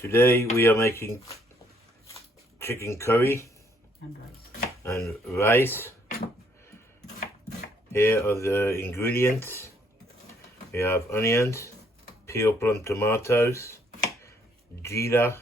Today we are making chicken curry And rice. and rice. Here are the ingredients. We have onions, peeled plum tomatoes, jeera,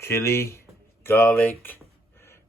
chili, garlic,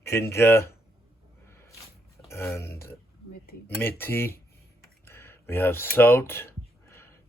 ginger, and methi. We have salt,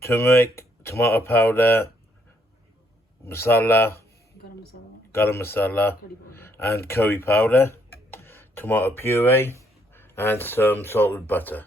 turmeric, tomato powder, masala, garam masala, Curry powder. and curry powder, tomato puree, and some salted butter.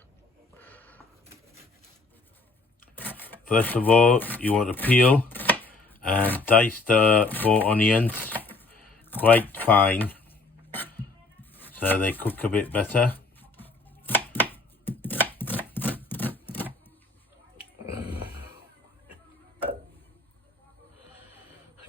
First of all, you want to peel and dice the 4 onions quite fine so they cook a bit better.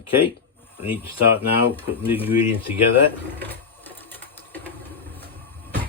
Okay, I need to start now putting the ingredients together.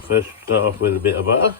First, start off with a bit of butter.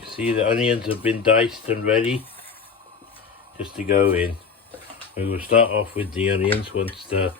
You see the onions have been diced and ready just to go in. We will start off with the onions once the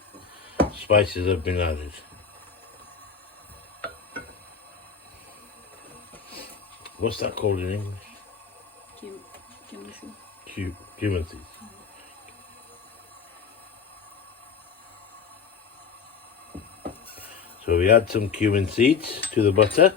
spices have been added. What's that called in English? Cumin seeds. So we add some cumin seeds to the butter.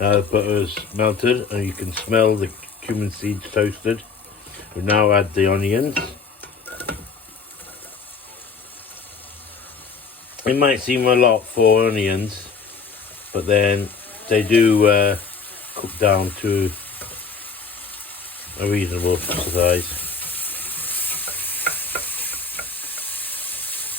Now the butter is melted and you can smell the cumin seeds toasted. We now add the onions. It might seem a lot for onions, but then they do cook down to a reasonable size.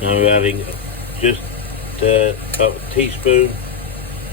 Now we're adding just about a teaspoon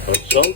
of salt.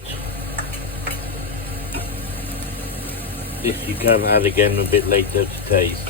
This you can add again a bit later to taste.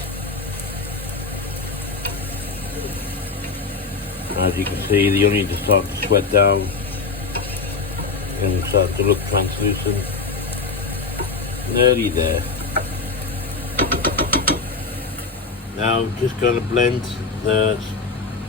As you can see, the onions are starting to sweat down and start to look translucent. Nearly there. Now I'm just going to blend the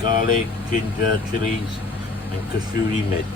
garlic, ginger, chilies, and kasuri methi.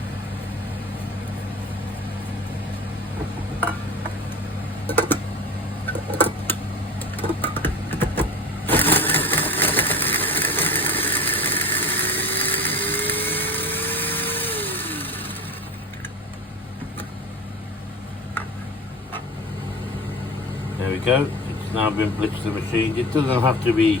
There we go, it's now been blitzed to the machine. It doesn't have to be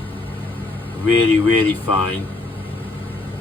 really fine,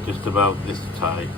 just about this tight.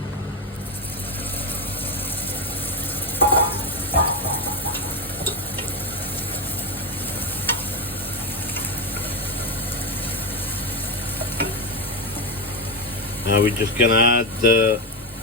Now we're just going to add the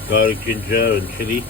garlic, ginger and chili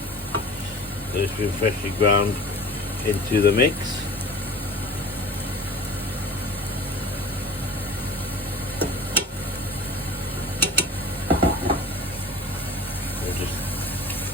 that's been freshly ground into the mix.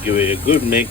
Give it a good mix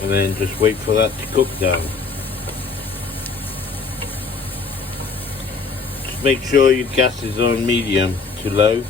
and then just wait for that to cook down. Just make sure your gas is on medium to low.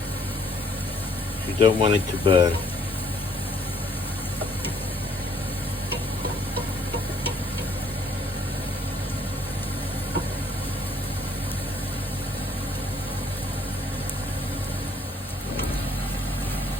You don't want it to burn.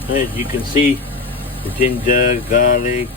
As you can see, the ginger, garlic,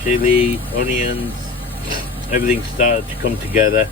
chili, onions, everything started to come together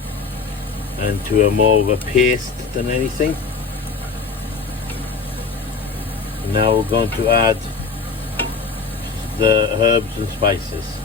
and to a more of a paste than anything. Now we're going to add the herbs and spices,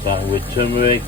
starting with turmeric,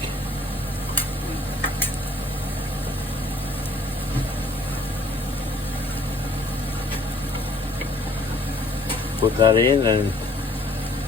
put that in and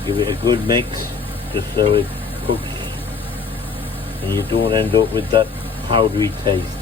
give it a good mix just so it cooks and you don't end up with that powdery taste.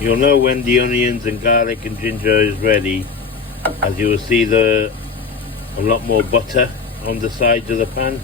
You'll know when the onions and garlic and ginger is ready, as you will see a lot more butter on the sides of the pan,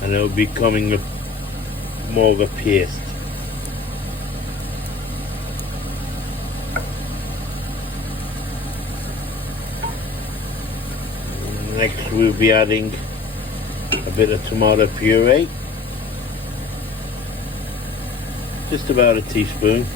and it will be becoming more of a paste. Next we'll be adding a bit of tomato puree. Just about a teaspoon.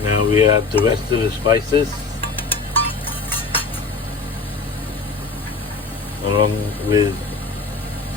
Now we add the rest of the spices along with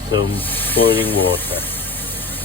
some boiling water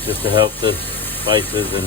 just to help the spices and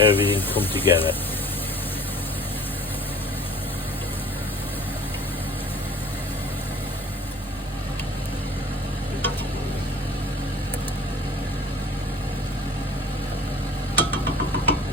everything come together.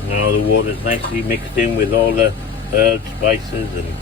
Now the water is nicely mixed in with all the herbs, spices and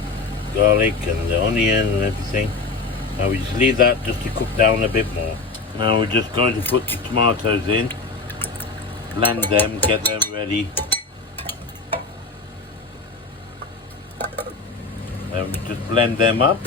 garlic and the onion and everything. Now we just leave that just to cook down a bit more. Now we're just going to put the tomatoes in, blend them, get them ready. And we just blend them up.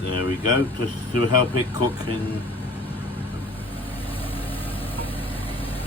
There we go, just to help it cook in.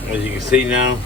As you can see now,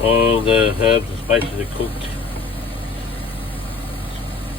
all the herbs and spices are cooked,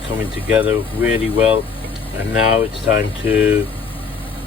coming together really well. And now it's time to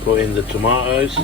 put in the tomatoes.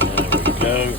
There we go,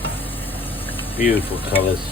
beautiful colours.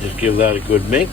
Just give that a good mix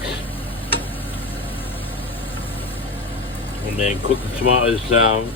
and then cook the tomatoes down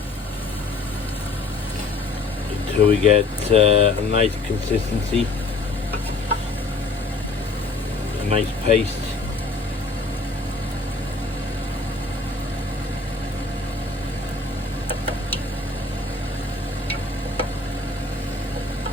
until we get a nice consistency, a nice paste.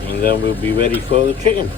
And then we'll be ready for the chicken.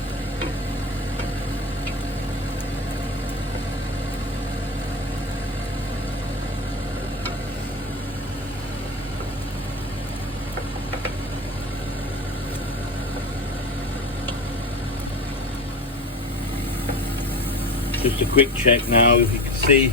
Just a quick check now. You can see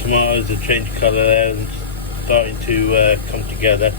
tomatoes have changed colour there and starting to come together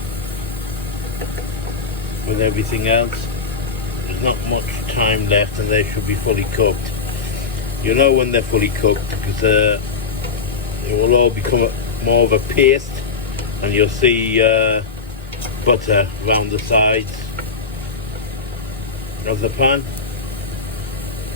with everything else. There's not much time left and they should be fully cooked. You'll know when they're fully cooked because it will all become more of a paste, and you'll see butter around the sides of the pan.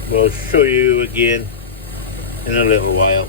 We'll show you again in a little while.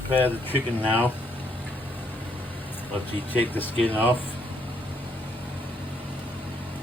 Prepare the chicken now. After you take the skin off,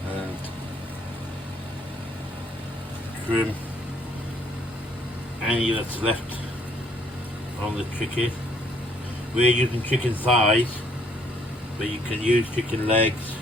and trim any that's left on the chicken. We're using chicken thighs, but you can use chicken legs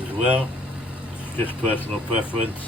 as well. It's just personal preference.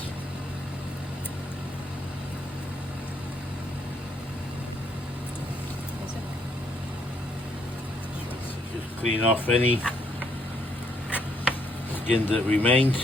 Just clean off any skin that remains,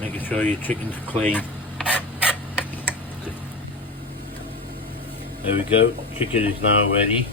making sure your chicken's clean. There we go, chicken is now ready,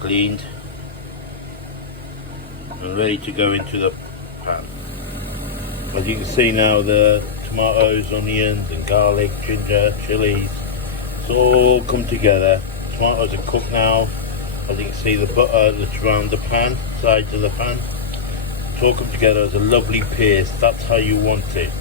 cleaned and ready to go into the pan. As you can see now, the tomatoes, onions and garlic, ginger, chilies, it's all come together. Tomatoes are cooked now. As you can see, the butter that's around the pan, sides of the pan, it's all come together as a lovely paste. That's how you want it.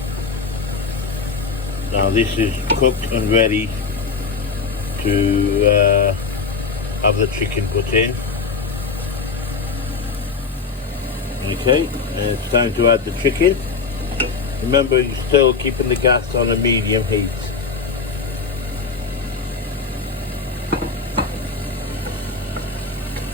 Now this is cooked and ready to have the chicken put in. Okay, and it's time to add the chicken. Remember, you're still keeping the gas on a medium heat.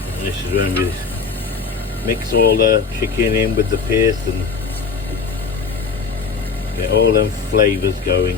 And this is when we mix all the chicken in with the paste and get all them flavours going.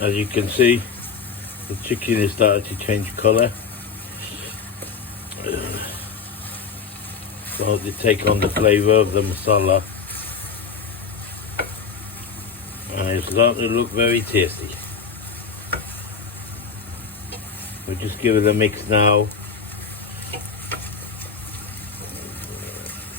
As you can see, the chicken is starting to change colour. So they take on the flavour of the masala, and it's starting to look very tasty. We'll just give it a mix now,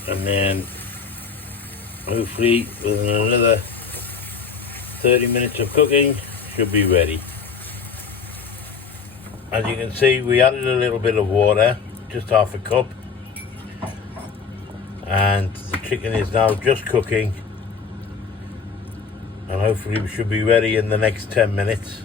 and then hopefully within another 30 minutes of cooking should be ready. As you can see, we added a little bit of water, just half a cup, and the chicken is now just cooking, and hopefully we should be ready in the next 10 minutes.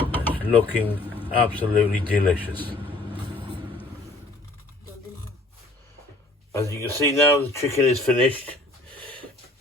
It's looking absolutely delicious. As you can see now, the chicken is finished.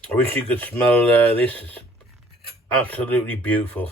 I wish you could smell this. It's absolutely beautiful.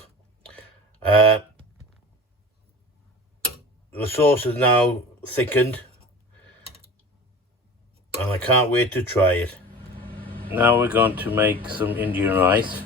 The sauce is now thickened, and I can't wait to try it. Now we're going to make some Indian rice.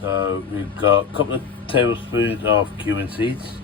So we've got a couple of tablespoons of cumin seeds,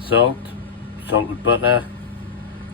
salt, salted butter,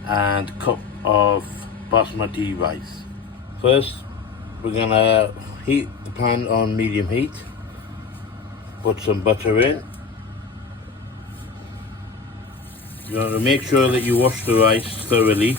and a cup of basmati rice. First, we're gonna heat the pan on medium heat, put some butter in. You want to make sure that you wash the rice thoroughly.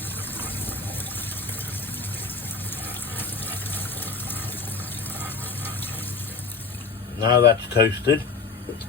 Now that's toasted,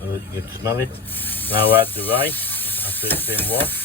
so that you can smell it. Now add the rice after it's been washed.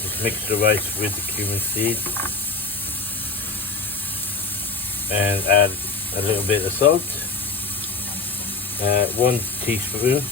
Just mix the rice with the cumin seeds and add a little bit of salt, 1 teaspoon.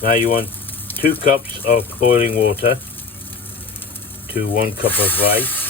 Now you want 2 cups of boiling water to 1 cup of rice.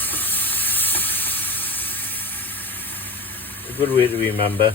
A good way to remember.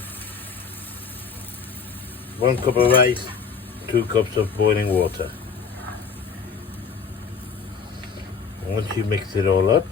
1 cup of rice, 2 cups of boiling water. And once you mix it all up,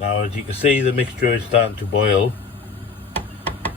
Now as you can see, the mixture is starting to boil.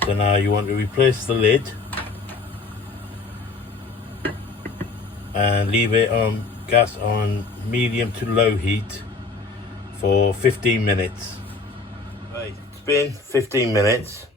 So now you want to replace the lid and leave it on gas on medium to low heat for 15 minutes. Right, it's been 15 minutes.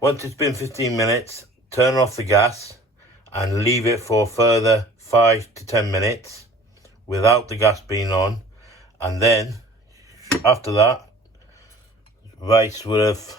Once it's been 15 minutes, turn off the gas and leave it for a further 5 to 10 minutes without the gas being on, and then after that, rice would have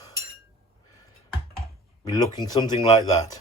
be looking something like that.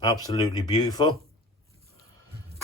Absolutely beautiful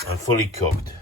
and fully cooked.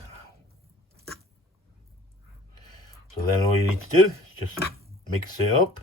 So then all you need to do is just mix it up.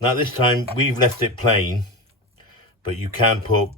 Now this time we've left it plain, but you can put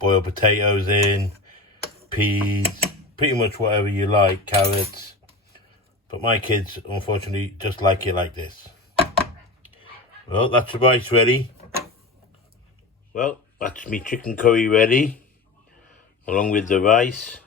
boiled potatoes in, peas, pretty much whatever you like, carrots. But my kids unfortunately just like it like this. Well, that's the rice ready. Well, that's me chicken curry ready, along with the rice.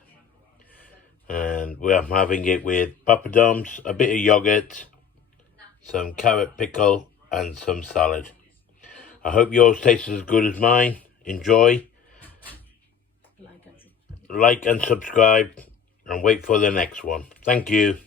And we're having it with papadums, a bit of yogurt, some carrot pickle, and some salad. I hope yours tastes as good as mine. Enjoy. Like and subscribe, and wait for the next one. Thank you.